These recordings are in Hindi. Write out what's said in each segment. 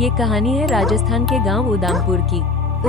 ये कहानी है राजस्थान के गांव उदामपुर की।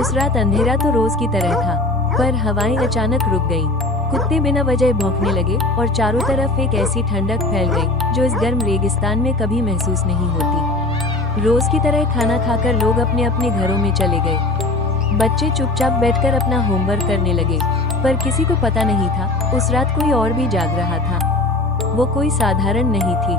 उस रात अंधेरा तो रोज की तरह था, पर हवाएं अचानक रुक गईं। कुत्ते बिना वजह भौंकने लगे और चारों तरफ एक ऐसी ठंडक फैल गई जो इस गर्म रेगिस्तान में कभी महसूस नहीं होती। रोज की तरह खाना खाकर लोग अपने अपने घरों में चले गए। बच्चे चुपचाप बैठकर अपना होमवर्क करने लगे, पर किसी को पता नहीं था उस रात कोई और भी जाग रहा था। वो कोई साधारण नहीं थी,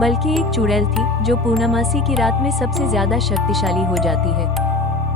बल्कि एक चुड़ैल थी जो पूर्णमासी की रात में सबसे ज्यादा शक्तिशाली हो जाती है।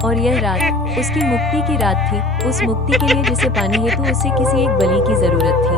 और यह रात उसकी मुक्ति की रात थी, उस मुक्ति के लिए जिसे पाने हेतु उसे किसी एक बलि की जरूरत थी।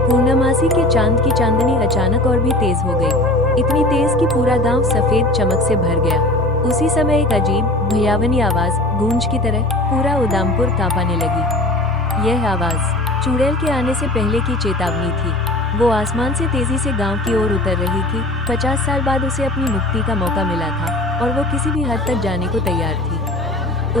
पूर्णमासी के चांद की चांदनी अचानक और भी तेज हो गई, इतनी तेज कि पूरा गांव सफेद चमक से भर गया। उसी समय एक अजीब भयावनी आवाज गूंज की तरह पूरा उदामपुर कांपने लगी। यह आवाज चुड़ैल के आने से पहले की चेतावनी थी। वो आसमान से तेजी से गांव की ओर उतर रही थी। 50 साल बाद उसे अपनी मुक्ति का मौका मिला था और वो किसी भी हद तक जाने को तैयार थी।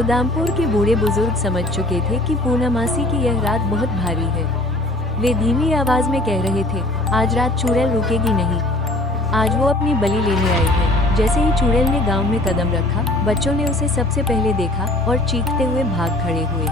उदामपुर के बूढ़े बुजुर्ग समझ चुके थे कि पूर्णमासी की यह रात बहुत भारी है। वे धीमी आवाज में कह रहे थे, आज रात चुड़ैल रुकेगी नहीं, आज वो अपनी बलि लेने आई है। जैसे ही चुड़ैल ने गांव में कदम रखा, बच्चों ने उसे सबसे पहले देखा और चीखते हुए भाग खड़े हुए।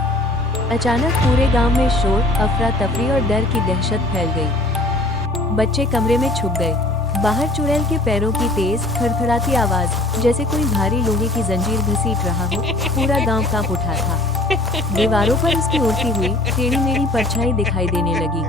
अचानक पूरे गांव में शोर, अफरा तफरी और डर की दहशत फैल गई। बच्चे कमरे में छुप गए। बाहर चुड़ैल के पैरों की तेज खड़खड़ाती आवाज, जैसे कोई भारी लोहे की जंजीर घसीट रहा हो, पूरा गांव कांप उठा था। दीवारों पर उसकी उड़ती हुई टेढ़ी मेढ़ी परछाई दिखाई देने लगी।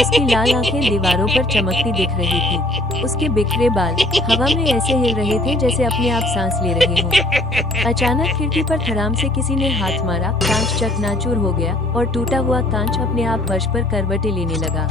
उसकी लाल आंखें दीवारों पर चमकती दिख रही थी। उसके बिखरे बाल हवा में ऐसे हिल रहे थे जैसे अपने आप सांस ले रहे हों। अचानक खिड़की पर धड़ाम से किसी ने हाथ मारा, कांच चकनाचूर हो गया और टूटा हुआ कांच अपने आप फर्श पर करवटें लेने लगा,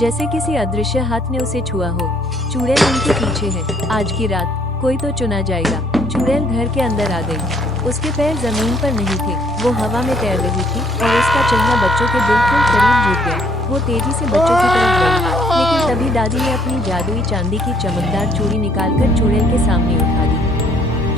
जैसे किसी अदृश्य हाथ ने उसे छुआ हो। चुड़ैल उनके पीछे है, आज की रात कोई तो चुना जाएगा। चुड़ैल घर के अंदर आ गई। उसके पैर जमीन पर नहीं थे, वो हवा में तैर रही थी और उसका चेहरा बच्चों के बिल्कुल करीब झुक गया। वो तेजी से बच्चों की तरफ बढ़ी, लेकिन तभी दादी ने अपनी जादुई चांदी की चमकदार चूड़ी निकालकर चुड़ैल के सामने उठा दी।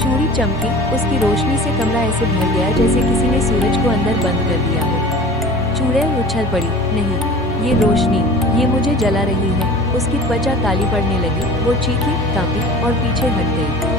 चूड़ी चमकी, उसकी रोशनी से कमरा ऐसे भर गया जैसे किसी ने सूरज को अंदर बंद कर दिया हो। चुड़ैल उछल पड़ी, नहीं, ये रोशनी, ये मुझे जला रही है। उसकी त्वचा काली पड़ने लगी। वो चीखी, कांपी और पीछे हट गई।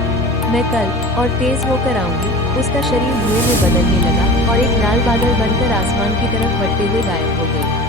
मैं कल और तेज होकर आऊंगी। उसका शरीर धुएं में बदलने लगा और एक लाल बादल बनकर आसमान की तरफ बढ़ते हुए गायब हो गई।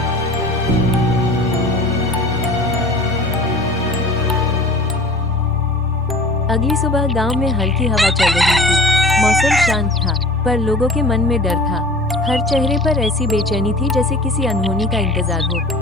अगली सुबह गांव में हल्की हवा चल रही थी। मौसम शांत था, पर लोगों के मन में डर था। हर चेहरे पर ऐसी बेचैनी थी जैसे किसी अनहोनी का इंतजार हो।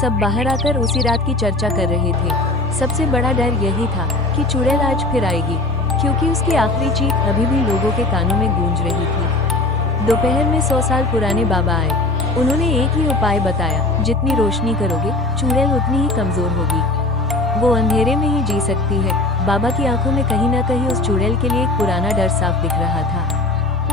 सब बाहर आकर उसी रात की चर्चा कर रहे थे। सबसे बड़ा डर यही था कि चुड़ैल आज फिर आएगी, क्योंकि उसकी आखिरी चीख अभी भी लोगों के कानों में गूंज रही थी। दोपहर में 100 साल पुराने बाबा आए। उन्होंने एक ही उपाय बताया, जितनी रोशनी करोगे चुड़ैल उतनी ही कमजोर होगी। वो अंधेरे में ही जी सकती है। बाबा की आंखों में कहीं न कहीं उस चुड़ैल के लिए एक पुराना डर साफ दिख रहा था।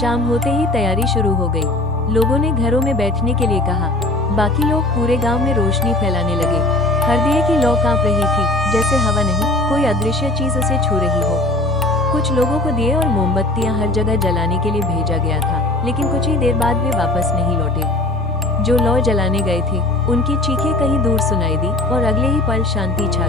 शाम होते ही तैयारी शुरू हो गई। लोगों ने घरों में बैठने के लिए कहा। बाकी लोग पूरे गांव में रोशनी फैलाने लगे। हर दिए की लौ कांप रही थी, जैसे हवा नहीं, कोई अदृश्य चीज उसे छू रही हो। कुछ लोगों को दिए और मोमबत्तियां हर जगह जलाने के लिए भेजा गया था, लेकिन कुछ ही देर बाद वे वापस नहीं लौटे। जो लौ जलाने गए थे, उनकी चीखें कहीं दूर सुनाई दी और अगले ही पल शांति छा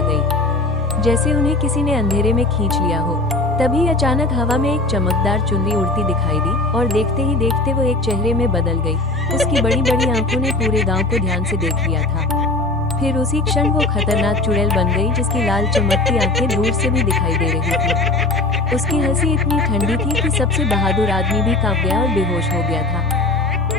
गई, जैसे उन्हें किसी ने अंधेरे में खींच लिया हो। तभी अचानक हवा में एक चमकदार चुनरी उड़ती दिखाई दी और देखते ही देखते वो एक चेहरे में बदल गई। उसकी बड़ी बड़ी आंखों ने पूरे गांव को ध्यान से देख लिया था। फिर उसी क्षण वो खतरनाक चुड़ैल बन गई, जिसकी लाल चमकती आंखें दूर से भी दिखाई दे रही थी। उसकी हंसी इतनी ठंडी थी कि सबसे बहादुर आदमी भी कांप गया और बेहोश हो गया था।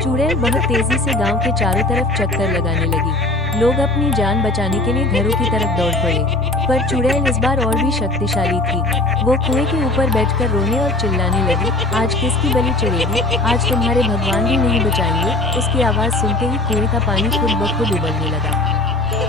चुड़ैल बहुत तेजी से गांव के चारों तरफ चक्कर लगाने लगी। लोग अपनी जान बचाने के लिए घरों की तरफ दौड़ पड़े, पर चुड़ैल इस बार और भी शक्तिशाली थी। वो कुएं के ऊपर बैठकर रोने और चिल्लाने लगी, आज किसकी बलि चढ़ेगी, आज तुम्हारे भगवान भी नहीं बचाएंगे। उसकी आवाज सुनते ही कुएं का पानी खुद ब खुद उबलने लगा।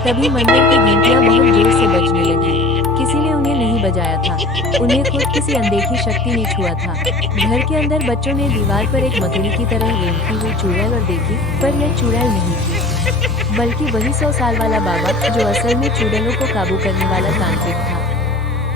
तभी मंदिर की घंटियां बहुत जोर से बजने लगी। किसी ने उन्हें नहीं बजाया था, उन्हें खुद किसी अनदेखी शक्ति ने छुआ था। घर के अंदर बच्चों ने दीवार पर एक मकड़ी की तरह रेंगती हुई चुड़ैल और देखी, पर यह चुड़ैल नहीं थी, बल्कि वही 100 साल वाला बाबा, जो असल में चुड़ैलों को काबू करने वाला तांत्रिक था।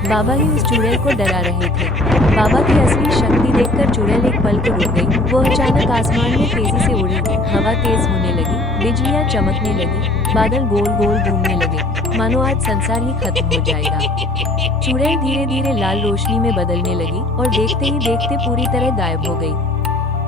बाबा ही उस चुड़ैल को डरा रहे थे। बाबा की असली शक्ति देखकर चुड़ैल एक पल को रुक गई। वो अचानक आसमान में तेजी से उड़ी, हवा तेज होने लगी, बिजलियां चमकने लगी, बादल गोल गोल घूमने लगे, मानो आज संसार ही खत्म हो जाएगा। चुड़ैल धीरे धीरे लाल रोशनी में बदलने लगी और देखते ही देखते पूरी तरह गायब हो गई।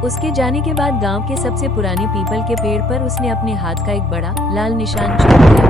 उसके जाने के बाद गांव के सबसे पुराने पीपल के पेड़ पर उसने अपने हाथ का एक बड़ा लाल निशान छोड़ दिया।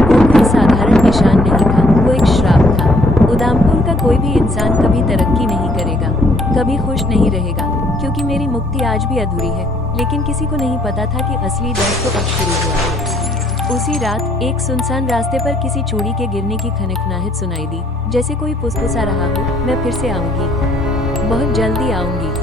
वो कोई साधारण निशान नहीं था, वो एक श्राप था। उदामपुर का कोई भी इंसान कभी तरक्की नहीं करेगा, कभी खुश नहीं रहेगा, क्योंकि मेरी मुक्ति आज भी अधूरी है। लेकिन किसी को नहीं पता था कि असली दर्द तो अब शुरू हुआ। उसी रात एक सुनसान रास्ते पर किसी चूड़ी के गिरने की खनखनाहट सुनाई दी, जैसे कोई फुसफुसा रहा हो, मैं फिर से आऊंगी, बहुत जल्दी आऊंगी।